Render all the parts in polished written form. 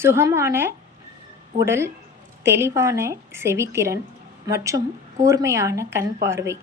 சுகமான உடல், தெளிவான செவித்திறன் மற்றும் கூர்மையான கண் பார்வை.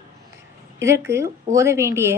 இதற்கு ஓத வேண்டிய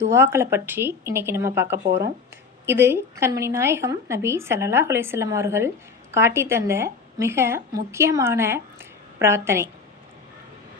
துவாக்களை பற்றி இன்றைக்கி நம்ம பார்க்க போகிறோம். இது கண்மணி நாயகம் நபி ஸல்லல்லாஹு அலைஹி வஸல்லம் அவர்கள் காட்டி தந்த மிக முக்கியமான பிரார்த்தனை.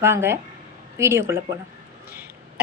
வாங்க வீடியோக்குள்ளே போகலாம்.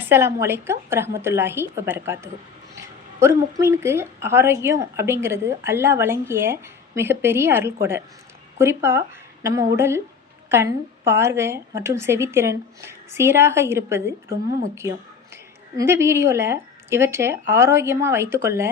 அஸ்ஸலாமு அலைக்கும் வரஹ்மத்துல்லாஹி வபரகாத்துஹு. ஒரு முக்மீனுக்கு ஆரோக்கியம் அப்படிங்கிறது அல்லாஹ் வழங்கிய மிகப்பெரிய அருள்கொடை. குறிப்பாக நம்ம உடல், கண் பார்வை மற்றும் செவித்திறன் சீராக இருப்பது ரொம்ப முக்கியம். இந்த வீடியோவில் இவற்றை ஆரோக்கியமாக வைத்துக்கொள்ள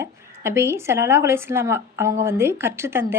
நபி ஸல்லல்லாஹு அலைஹி வஸல்லம் அவங்க கற்றுத்தந்த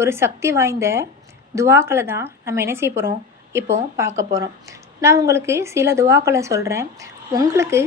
ஒரு சக்தி வாய்ந்த துவாக்களை தான் நம்ம என்ன செய்ய போகிறோம், இப்போது பார்க்க போகிறோம். நான் உங்களுக்கு சில துவாக்களை சொல்கிறேன். உங்களுக்கு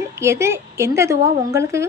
எந்த துவா உங்களுக்கு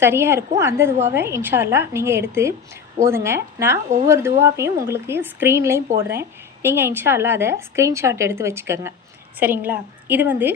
சரியாக இருக்கோ அந்த துவாவை இன்ஷா அல்லாஹ் நீங்கள் எடுத்து ஓதுங்க. நான் ஒவ்வொரு துவாவையும் உங்களுக்கு ஸ்க்ரீன்லேயும் போடுறேன். நீங்கள் இன்ஷா அல்லாஹ் அதை ஸ்க்ரீன்ஷாட் எடுத்து வச்சுக்கோங்க, சரிங்களா? இது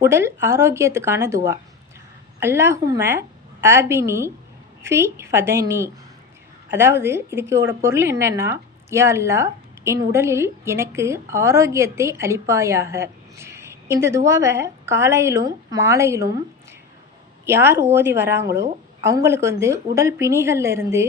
உடல் ஆரோக்கியத்துக்கான துவா. அல்லாஹும்ம ஆபினி ஃபி ஃபதனி. அதாவது இதுக்கோட பொருள் என்னென்னா, யா அல்லாஹ் என் உடலில் எனக்கு ஆரோக்கியத்தை அளிப்பாயாக. இந்த துவாவை காலையிலும் மாலையிலும் யார் ஓதி வராங்களோ அவங்களுக்கு உடல் பிணிகளில் இருந்து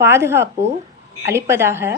பாதுகாப்பு அளிப்பதாக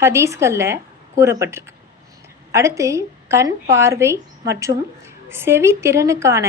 ஹதீஸ்களில் கூறப்பட்டிருக்கு. அடுத்து கண் பார்வை மற்றும் செவித்திறனுக்கான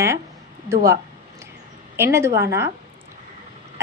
துவா. என்ன துவானா,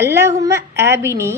அல்லாஹும்ம ஆபினி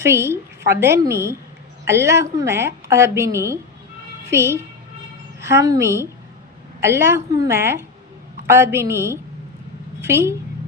ஃபி ஃபதனி, அல்லாஹும்ம ஆபினி ஃபி ஹம்மி, அல்லாஹும்ம ஆபினி ஃபி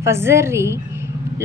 ஃபஸர்ரி,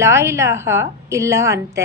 லா இலாஹா இல்லா அன்த.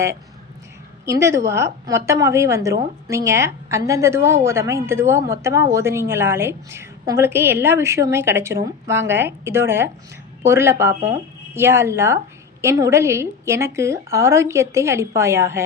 இந்த துவா மொத்தமாகவே வந்துடும். நீங்கள் அந்தந்த துவா ஓதாமல் இந்த துவா மொத்தமாக ஓதுனீங்களாலே உங்களுக்கு எல்லா விஷயமுமே கிடச்சிரும். வாங்க இதோட பொருளை பார்ப்போம். யா அல்லாஹ் என் உடலில் எனக்கு ஆரோக்கியத்தை அளிப்பாயாக.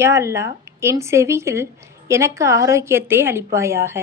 யா அல்லாஹ் என் செவியில் எனக்கு ஆரோக்கியத்தை அளிப்பாயாக.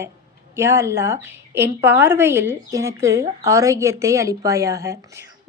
யா அல்லாஹ் என் பார்வையில் எனக்கு ஆரோக்கியத்தை அளிப்பாயாக.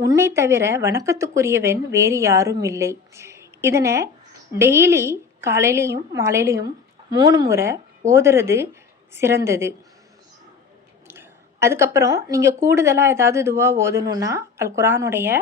உன்னை தவிர வணக்கத்துக்குரியவன் வேறு யாரும் இல்லை. இதனை டெய்லி காலையிலையும் மாலையிலையும் 3 முறை ஓதுறது சிறந்தது. அதுக்கப்புறம் நீங்கள் கூடுதலாக ஏதாவது துவா ஓதணுன்னா அல் குர்ஆனுடைய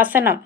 வசனம்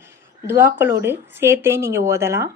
துவாக்களோடு சேர்த்தே நீங்கள் ஓதலாம்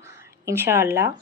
இன்ஷா அல்லாஹ்.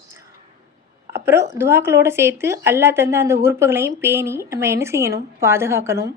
அப்புறம் துவாக்களோடு சேர்த்து அல்லாஹ் தந்த அந்த உறுப்புகளையும் பேணி நம்ம என்ன செய்யணும், பாதுகாக்கணும்.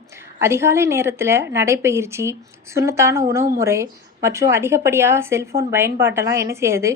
அதிகாலை நேரத்தில் நடைப்பயிற்சி, சுன்னத்தான உணவு முறை மற்றும் அதிகப்படியாக செல்ஃபோன் பயன்பாட்டெல்லாம் என்ன செய்யறது,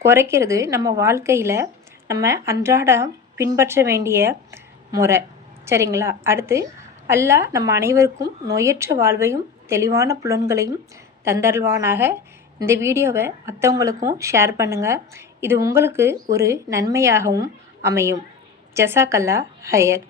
குறைக்கிறது நம்ம வாழ்க்கையில் நம்ம அன்றாடம் பின்பற்ற வேண்டிய முறை, சரிங்களா? அடுத்து அல்லாஹ் நம்ம அனைவருக்கும் நோயற்ற வாழ்வையும் தெளிவான புலன்களையும் தந்தருள்வானாக. இந்த வீடியோவை மற்றவங்களுக்கும் ஷேர் பண்ணுங்கள். இது உங்களுக்கு ஒரு நன்மையாகவும் அமையும். ஜஸாக்கல்லாஹ் ஹைர்.